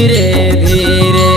धीरे धीरे।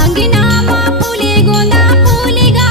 अंगना माँ फूले गोंदा फूलेगा,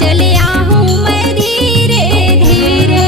चले आहूँ मैं धीरे धीरे।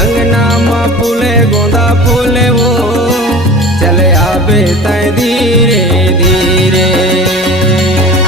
अंगना माँ फूले गोंदा फूले वो, चले आवे तय धीरे धीरे।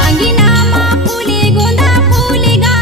अंगना माँ फूले गोंदा फूलेगा,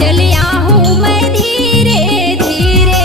चले आहूँ मैं धीरे धीरे।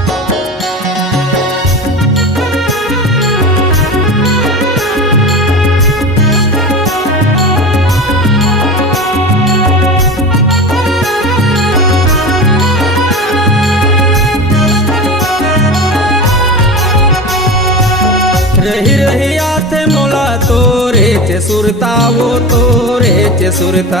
रही रही आथे मोला तोरे चे सुरता वो तोरे चे सुरता।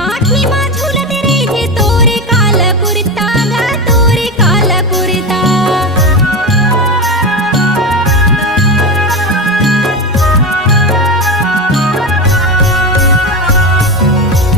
आठवीं माँ झूलत रे जे तोरे काला कुर्ता गा, तोरे काला कुर्ता।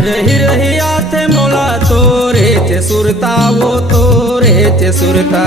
रही रही आथे मोला तोरे चे सुरता वो तोरे चे सुरता।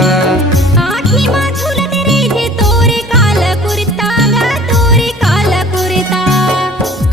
आठवीं माँ झूलत रे जे तोरे काला कुर्ता गा, तोरे काला कुर्ता।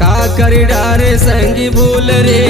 का करी डारे संगी भूल रे,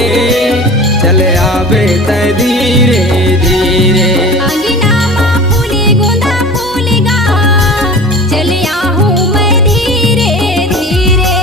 चले आवे तय धीरे धीरे। अंगना माँ फूले गोंदा फूलेगा, चले आहूँ मैं धीरे धीरे।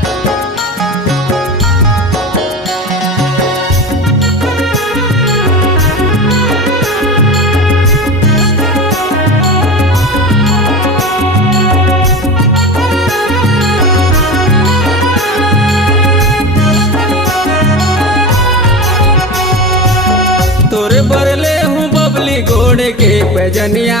तोरे बरले हूँ बबली घोड़े के पैजनिया,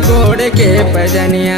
घोड़े के पैजनिया।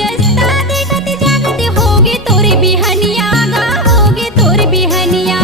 रास्ता देखत जागत होगे तोरे बिहनिया गा, होगे तोरे बिहनिया।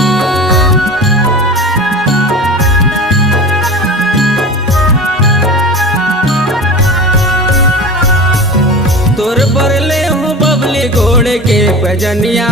तोर बरले हूँ बबली घोड़े के पैजनिया,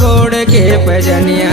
घोड़े के पैजनिया।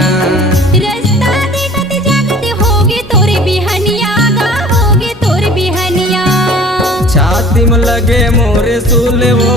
रास्ता देखत जागत होगे तोरे बिहनिया गा, होगे तोरे बिहनिया। छाती में लगे मोरे सूले वो,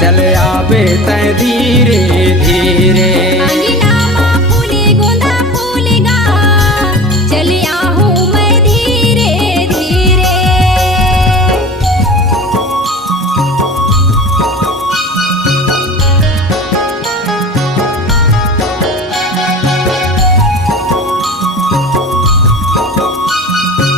चले आवे तय धीरे धीरे। अंगना माँ फूले गोंदा फूलेगा, चले आहूँ मैं धीरे धीरे।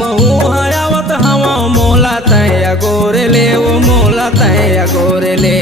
महू हयावत हवा मोला तय गोरे ले, वो मोला तय गोरे ले।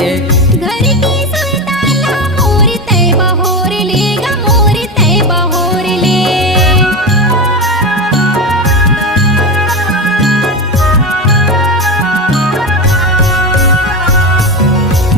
घर की सुल्ताना मोर तय बहोर ले गा, मोर तय बहोर ले।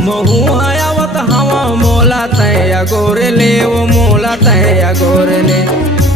महू हयावत हवा मोला तय गोरे ले, वो मोला तय गोरे ले।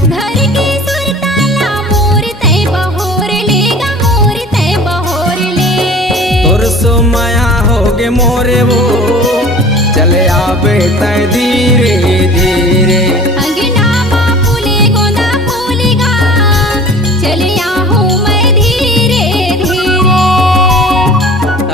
घर की सुल्ताना मोर तय बहोर ले गा, मोर तय बहोर ले। तोर सो माया होगे मोरे वो, चले आवे तय धीरे धीरे। अंगना माँ फूले गोंदा फूलेगा, चले आहूँ मैं धीरे धीरे।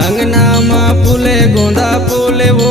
अंगना माँ फूले गोंदा फूले वो,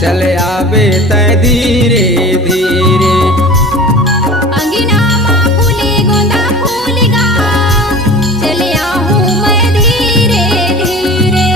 चले आवे तय धीरे धीरे। अंगना माँ फूले गोंदा फूलेगा, चले आहूँ मैं धीरे धीरे।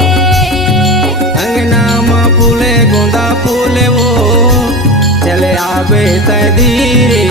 अंगना माँ फूले गोंदा फूले वो, चले आवे तय धीरे